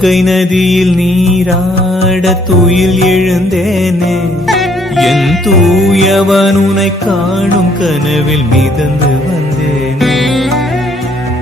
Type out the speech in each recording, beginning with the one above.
துங்கை நதியில் நீராட துயில் எழுந்தேனே என் தூயவன் உனை காணும் கனவில் மிதந்து வந்தேனே.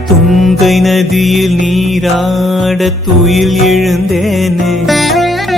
துங்கை நதியில் நீராட துயில் எழுந்தேனே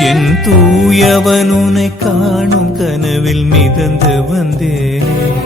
என் தூயவன் உனை காணும் கனவில் மிதந்து வந்தேனே.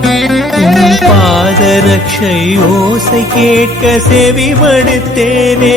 உன் பாதரட்சை ஓசை கேட்க செவிமடுத்தேனே.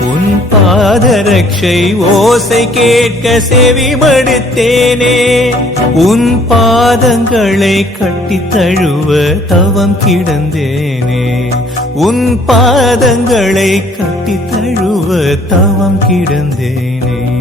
உன் பாதரட்சை ஓசை கேட்க செவிமடுத்தேனே. உன் பாதங்களை கட்டித் தழுவ தவம் கிடந்தேனே. உன் பாதங்களை கட்டித் தழுவ தவம் கிடந்தேனே.